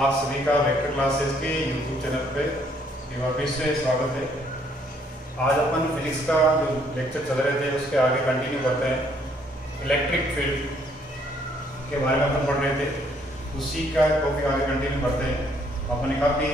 आप सभी का वेक्टर क्लासेस के यूट्यूब चैनल पे एक बार फिर से स्वागत है। आज अपन फिजिक्स का जो लेक्चर चल रहे थे उसके आगे कंटिन्यू करते हैं। इलेक्ट्रिक फील्ड के बारे में अपन पढ़ रहे थे, उसी का टॉपिक आगे कंटिन्यू करते हैं। अपन काफ़ी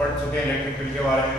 पढ़ चुके हैं इलेक्ट्रिक फील्ड के बारे में।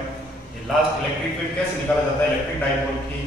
ये लास्ट इलेक्ट्रिक फील्ड कैसे निकाला जाता है इलेक्ट्रिक डाइपोल की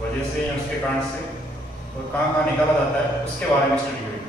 वजह से या उसके कारण से, और कहाँ निकाला जाता है उसके बारे में स्टडी करेंगे।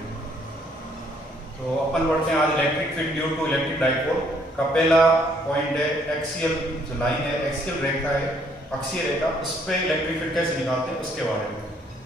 तो अपन पढ़ते हैं आज electric field due to electric dipole का पहला पॉइंट है एक्सियल जो लाइन है, एक्सियल रेखा है, अक्षीय रेखा, उस पर इलेक्ट्रिक फील्ड कैसे निकालते हैं उसके बारे में।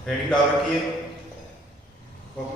हेडिंग डाल रखी है,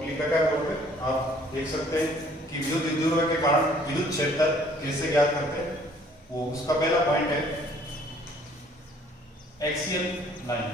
लिखा है बोर्ड पे, आप देख सकते हैं कि विद्युत विद्युत के कारण विद्युत क्षेत्र कैसे ज्ञात करते हैं, वो उसका पहला पॉइंट है एक्सियल लाइन।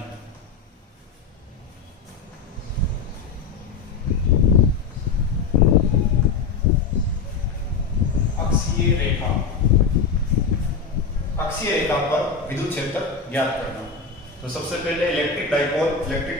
अक्षीय रेखा, अक्षीय रेखा पर विद्युत क्षेत्र ज्ञात करना। तो सबसे पहले इलेक्ट्रिक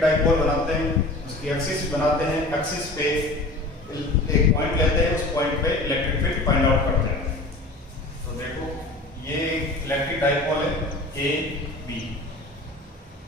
डाइपोल बनाते हैं, उसकी एक्सिस बनाते हैं, एक्सिस पे एक पॉइंट लेते हैं, उस पॉइंट पे इलेक्ट्रिक फील्ड फाइंड आउट करते हैं। तो देखो ये इलेक्ट्रिक डाइपोल है ए बी,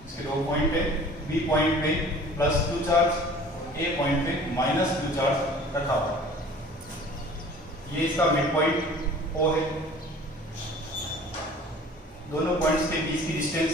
इसके दो पॉइंट है, बी पॉइंट पे प्लस क्यू चार्ज, ए पॉइंट पे माइनस क्यू चार्ज रखा हुआ है। ये इसका मिड पॉइंट ओ है, दोनों पॉइंट्स के बीच की डिस्टेंस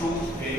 2 है।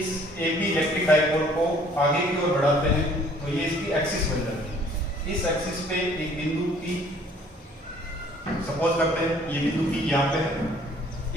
इस ए बी इलेक्ट्रिक डाइपोल को आगे की ओर बढ़ाते हैं तो ये इसकी एक्सिस बन जाती है। इस एक्सिस पे एक बिंदु P सपोज करते हैं, ये बिंदु P यहाँ पे है।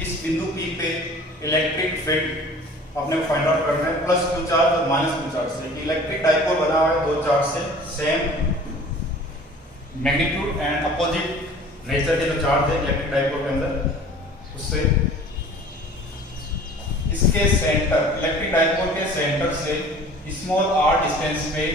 इस बिंदु P पे इलेक्ट्रिक फील्ड अपने फाइंड आउट करना है प्लस क्यू चार्ज और माइनस क्यू चार्ज से। इलेक्ट्रिक डाइपोल बना हुआ है दो चार्ज से, same magnitude and opposite nature के जो चार्ज है इलेक्ट्रिक डाइपोल के अंदर, उससे इसके सेंटर, इलेक्ट्रिक डाइपोल के सेंटर से स्मॉल r डिस्टेंस पे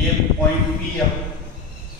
ये पॉइंट P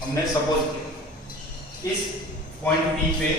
हमने सपोज किया। इस पॉइंट P पे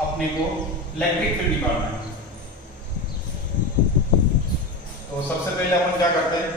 अपने को इलेक्ट्रिक फील्ड निकालना है। तो सबसे पहले अपन क्या करते हैं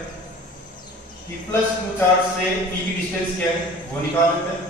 कि प्लस क्यू चार्ज से P की डिस्टेंस क्या है वो निकाल लेते हैं।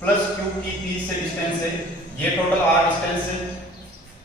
प्लस क्यू की P से डिस्टेंस है, ये टोटल r डिस्टेंस है,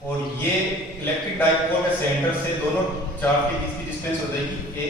और ये इलेक्ट्रिक डाइपोल के सेंटर से दोनों चार्ज के बीच की डिस्टेंस हो जाएगी a।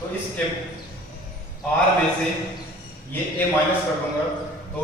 तो इसके r में से ये a माइनस कर दूंगा तो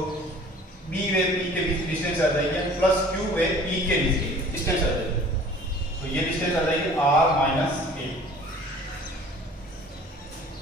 b व p के बीच डिस्टेंस आ जाएगी, प्लस q व p के बीच की डिस्टेंस आ जाएगी। तो ये डिस्टेंस आ जाएगी r माइनस a,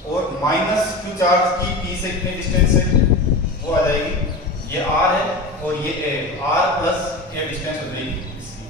और माइनस q चार्ज की p से कितनी डिस्टेंस है वो आ जाएगी, ये r है और ये a, r प्लस ये डिस्टेंस हो जाएगी इसकी।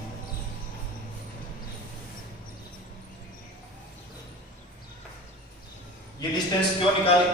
ये डिस्टेंस क्यों निकाली?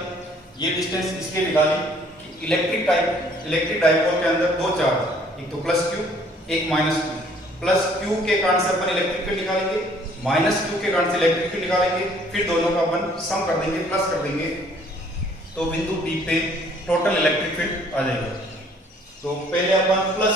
ये डिस्टेंस इसलिए निकाली कि इलेक्ट्रिक डाइपोल के अंदर दो चार्ज, एक तो प्लस क्यू एक माइनस क्यू। प्लस क्यू के कारण से अपन इलेक्ट्रिक फील्ड निकालेंगे, माइनस क्यू के कारण से इलेक्ट्रिक फील्ड निकालेंगे, फिर दोनों का अपन सम कर देंगे, प्लस कर देंगे, तो बिंदु P पे टोटल इलेक्ट्रिक फील्ड आ जाएगा। तो पहले अपन प्लस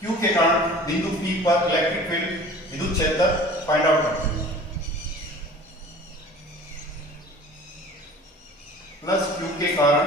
Q के कारण बिंदु P पर इलेक्ट्रिक फील्ड विद्युत क्षेत्र फाइंड आउट करते हैं। प्लस Q के कारण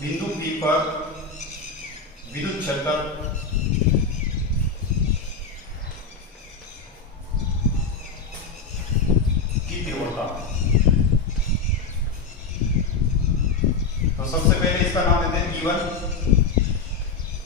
बिंदु P पर विद्युत क्षेत्र की तीव्रता। तो सबसे पहले इसका नाम देते हैं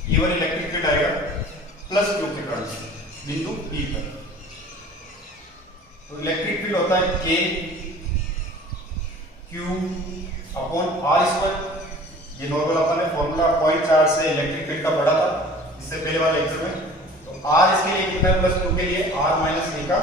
E1 इलेक्ट्रिक फील्ड आएगा प्लस क्यू के कारण बिंदु P पर। तो इलेक्ट्रिक फील्ड होता है K Q upon R square. ये नॉर्मल अपन ने फॉर्मूला पॉइंट चार्ज से इलेक्ट्रिक फील्ड का पढ़ा था इससे पहले वाले लेक्चर में। तो R इसके लिए कितना है, प्लस क्यू के लिए R माइनस A का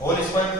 होल स्क्वायर।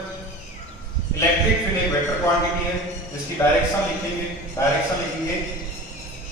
इलेक्ट्रिक फील्ड एक वेक्टर क्वांटिटी है, इसकी डायरेक्शन लिखेंगे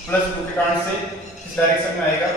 प्लस क्यू के कारण से इस डायरेक्शन में आएगा,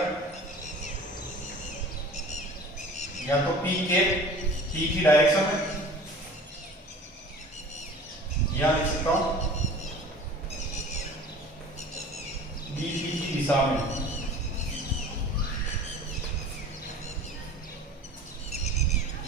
या तो P की डायरेक्शन में, यहां लिख सकता हूं B की दिशा में।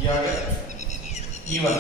ये आ गया E1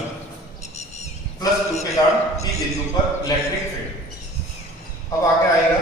प्लस Q के कारण P बिंदु पर इलेक्ट्रिक फील्ड। अब आगे आएगा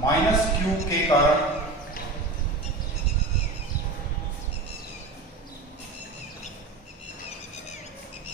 माइनस Q के कारण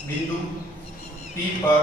बिंदु P पर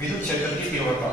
विद्युत क्षेत्र की तीव्रता।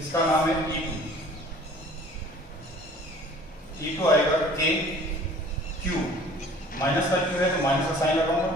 इसका नाम है E2। E2 आएगा K Q, माइनस का Q है तो माइनस का साइन लगाऊंगा,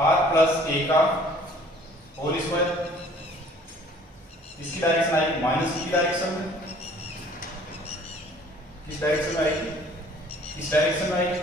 R प्लस A का होल स्क्वायर। इसकी डायरेक्शन आएगी माइनस की डायरेक्शन में, किस डायरेक्शन में आएगी, इस डायरेक्शन में आएगी।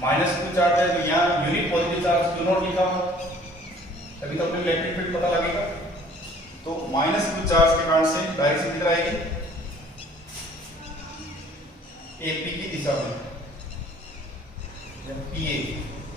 माइनस Q चार्ज है तो यहाँ unit positive charge Q not लिखा हुआ, तभी तो अपने इलेक्ट्रिक फील्ड पता लगेगा। तो माइनस Q चार्ज के कारण से डायरेक्शन किधर आएगी, AP की दिशा में, PA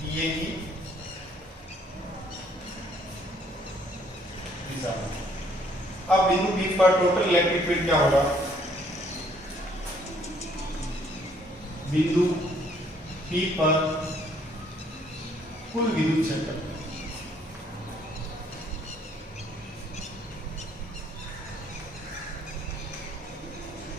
की दिशा में। अब बिंदु P पर टोटल इलेक्ट्रिक फील्ड क्या होगा, बिंदु P पर कुल विद्युत क्षेत्र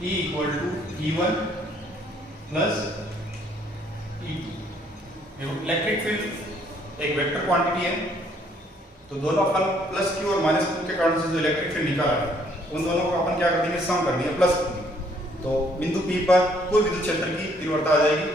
E equal to E1 plus E2। Electric field एक वेक्टर क्वांटिटी है, तो दोनों अपन प्लस Q और माइनस Q के कारण से जो इलेक्ट्रिक फील्ड निकाला है उन दोनों को अपन क्या कर देंगे, सम कर देंगे प्लस Q। तो बिंदु P पर कुल विद्युत क्षेत्र की तीव्रता आ जाएगी।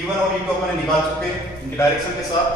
E1 और E2 अपन निकाल चुके हैं इनके डायरेक्शन के साथ।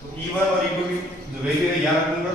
तो E1 और E2 की जो वैल्यू है यहाँ रखूंगा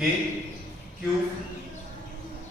K Q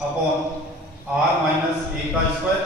upon R minus A का square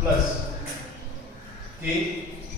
plus K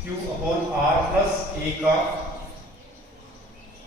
Q upon R plus A का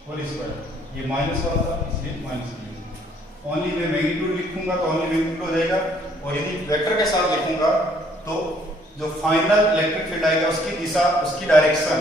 होल स्क्वायर। ये माइनस वाला था इसलिए माइनस लिया। ओनली मैं मैग्नीट्यूड लिखूंगा तो ओनली मैग्नीट्यूड हो जाएगा, और यदि वेक्टर के साथ लिखूंगा तो जो फाइनल इलेक्ट्रिक फील्ड आएगा उसकी दिशा, उसकी डायरेक्शन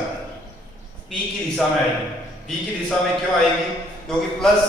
P की दिशा में आएगी। P की दिशा में क्यों आएगी, क्योंकि प्लस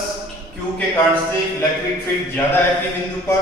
Q के कारण से इलेक्ट्रिक फील्ड ज्यादा है P बिंदु पर,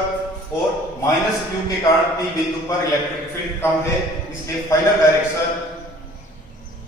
और माइनस Q के कारण P बिंदु पर इलेक्ट्रिक फील्ड कम है, इसलिए फाइनल डायरेक्शन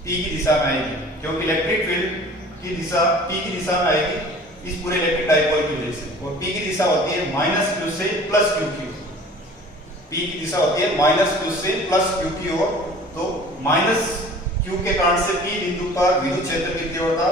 P की दिशा में आएगी। क्योंकि इलेक्ट्रिक फील्ड की दिशा P की दिशा में आएगी इस पूरे इलेक्ट्रिक डाइपोल की वजह से, और P की दिशा होती है माइनस Q से प्लस Q की ओर। P की दिशा होती है माइनस Q से प्लस Q की ओर। तो माइनस Q के कारण से P बिंदु पर विद्युत क्षेत्र की तीव्रता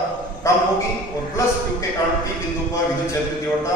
कम होगी, और प्लस Q के कारण P बिंदु पर विद्युत क्षेत्र की तीव्रता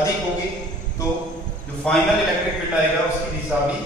अधिक होगी। तो जो फाइनल इलेक्ट्रिक फील्ड आएगा उसकी दिशा भी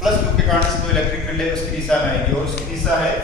प्लस Q के कारण से जो इलेक्ट्रिक फील्ड है उसकी दिशा में आएगी, और उसकी दिशा है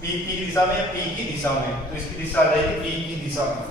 P की दिशा में या P की दिशा में। तो इसकी दिशा आ जाएगी P की दिशा में,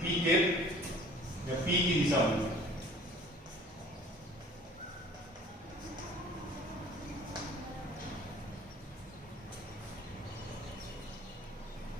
P के या P की दिशा में।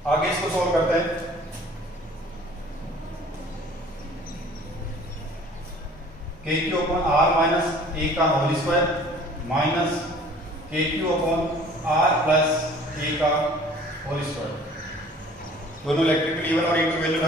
आगे इसको सॉल्व करते हैं। KQ upon R minus A का whole square minus KQ upon R plus A का होल स्क्वायर। दोनों इलेक्ट्रिक फील्ड E1 और E2 वैल्यू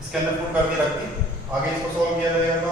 इसके अंदर पुट करके रखती। आगे इसको सॉल्व किया जाएगा तो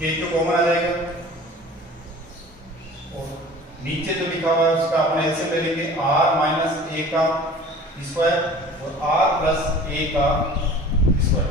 KQ कॉमन आ जाएगा, और नीचे जो लिखा हुआ है उसका अपन एलसीएम ले लेंगे, R माइनस A का स्क्वायर और R प्लस A का स्क्वायर।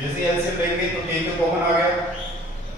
जैसे एलसीएम लेंगे तो KQ कॉमन आ गया,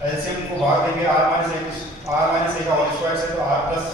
एलसीएम को भाग देंगे R माइनस A का होल स्क्वायर से, तो R प्लस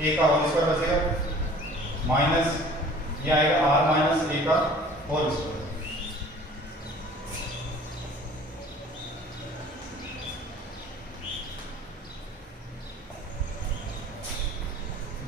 A का होल स्क्वायर बचेगा, माइनस ये आएगा R माइनस A का होल स्क्वायर।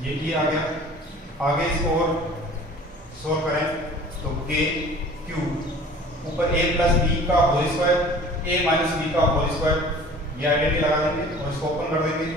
ये आ गया। आगे इसको और सोल्व करें तो K Q ऊपर A प्लस B का whole square, A minus B का होल स्क्वायर, ये आइडेंटिटी लगा देंगे और इसको ओपन कर देंगे।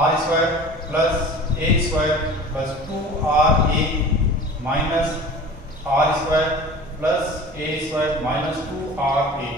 R square plus A square plus 2RA minus R square plus A square minus 2RA।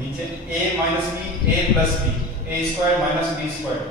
नीचे a minus b a plus b a square minus b square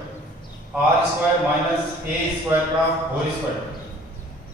r square minus a square का whole square.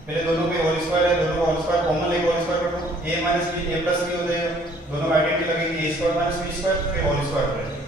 पहले दोनों पे whole square है, दोनों का whole square common लेके whole square कर दो, a minus b a plus b हो जाएगा, दोनों में आइडेंटिटी लगेगी, a square minus b square फिर होल स्क्वायर करेंगे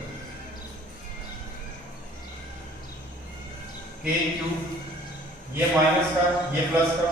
k क्यूब, ये माइनस का ये प्लस का,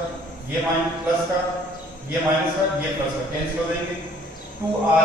ये माइनस प्लस का ये माइनस का ये प्लस का कैंसिल हो जाएंगे, 2ra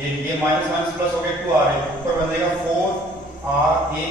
ये माइनस माइनस प्लस हो गया 2ra, ऊपर बन जाएगा 4ra,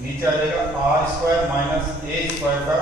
नीचे आ जाएगा r square minus a square का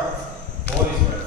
whole square.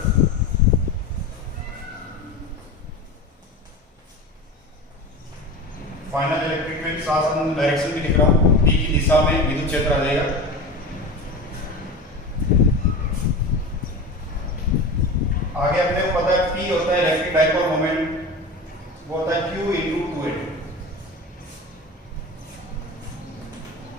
Final electric field साथ साथ डायरेक्शन भी लिख रहा हूं, p की दिशा में विद्युत क्षेत्र आ जाएगा। आगे अपने को पता है p होता है इलेक्ट्रिक डाइपोल मोमेंट, वो होता है q into 2a।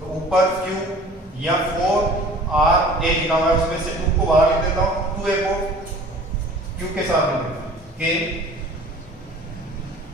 तो ऊपर q या 4ra लिखा हुआ है, उसमें से 2 को बाहर लिख देता हूं, 2a को q के साथ लिख देता हूं, k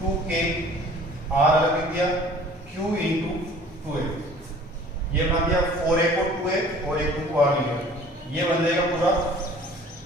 2k r अलग लिख दिया, q into 2a, ये बना दिया 4a को 2a और एक 2 को r लिख दिया, ये बन जाएगा पूरा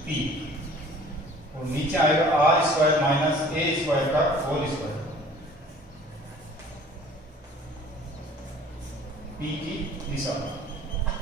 p और नीचे आएगा r square minus a square का होल स्क्वायर। p की दिशा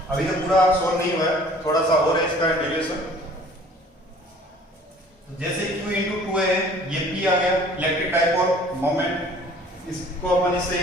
अभी तो पूरा सॉल्व नहीं हुआ है, थोड़ा सा और है इसका डेरिवेशन। तो जैसे q into 2a है, ये p आ गया इलेक्ट्रिक डाइपोल मोमेंट, इसको अपन इससे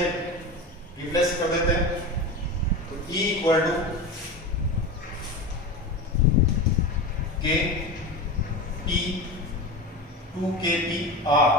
रिप्लेस कर देते हैं, तो E equal to k p 2kp r,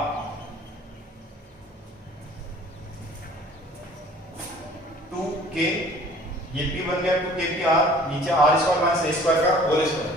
ये p बन गया 2kp r, नीचे r square minus a square का whole square,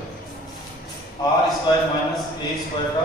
r square minus a square का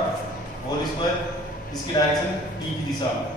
होल स्क्वायर, इसकी डायरेक्शन p की दिशा में।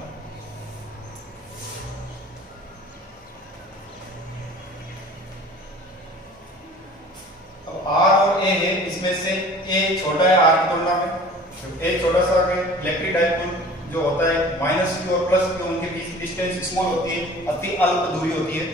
अब r और a है, इसमें से a छोटा है r की तुलना में, तो a छोटा सा इलेक्ट्रिक डाइपोल जो होता है माइनस q और प्लस q, उनके बीच डिस्टेंस स्मॉल होती है, अति अल्प दूरी होती है,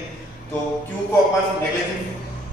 तो q को अपन नेग्लिजिबल,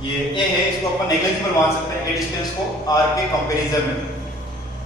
ये a है इसको अपन नेग्लिजिबल मान सकते हैं ए डिस्टेंस को r के कंपैरिजन में,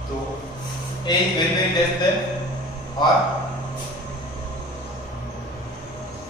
तो a is very very less than r।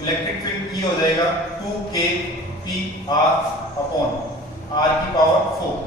Electric field E हो जाएगा 2kp r अपॉन r की पावर 4,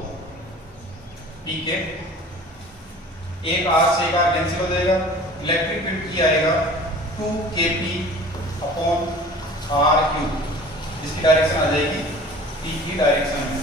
ठीक है, एक r से एक r कैंसिल हो जाएगा, इलेक्ट्रिक फील्ड E आएगा 2kp अपॉन r क्यूब, इसकी डायरेक्शन आ जाएगी p की डायरेक्शन में।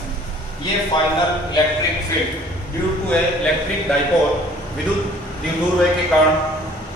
ये final electric field due to electric dipole विद्युत द्विध्रुव के कारण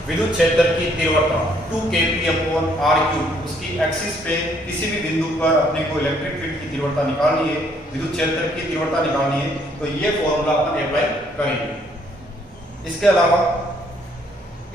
विद्युत क्षेत्र की तीव्रता 2kp अपॉन r क्यूब, उसकी एक्सिस पे किसी भी बिंदु पर अपने को इलेक्ट्रिक फील्ड की तीव्रता निकालनी है, विद्युत क्षेत्र की तीव्रता निकालनी है, तो ये फॉर्मूला अपन अप्लाई करेंगे। इसके अलावा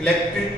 electric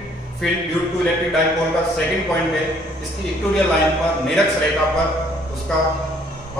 field due to electric dipole का सेकंड पॉइंट है, इसकी इक्वेटोरियल लाइन पर निरक्ष रेखा पर उसका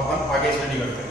अपन आगे स्टडी करते हैं।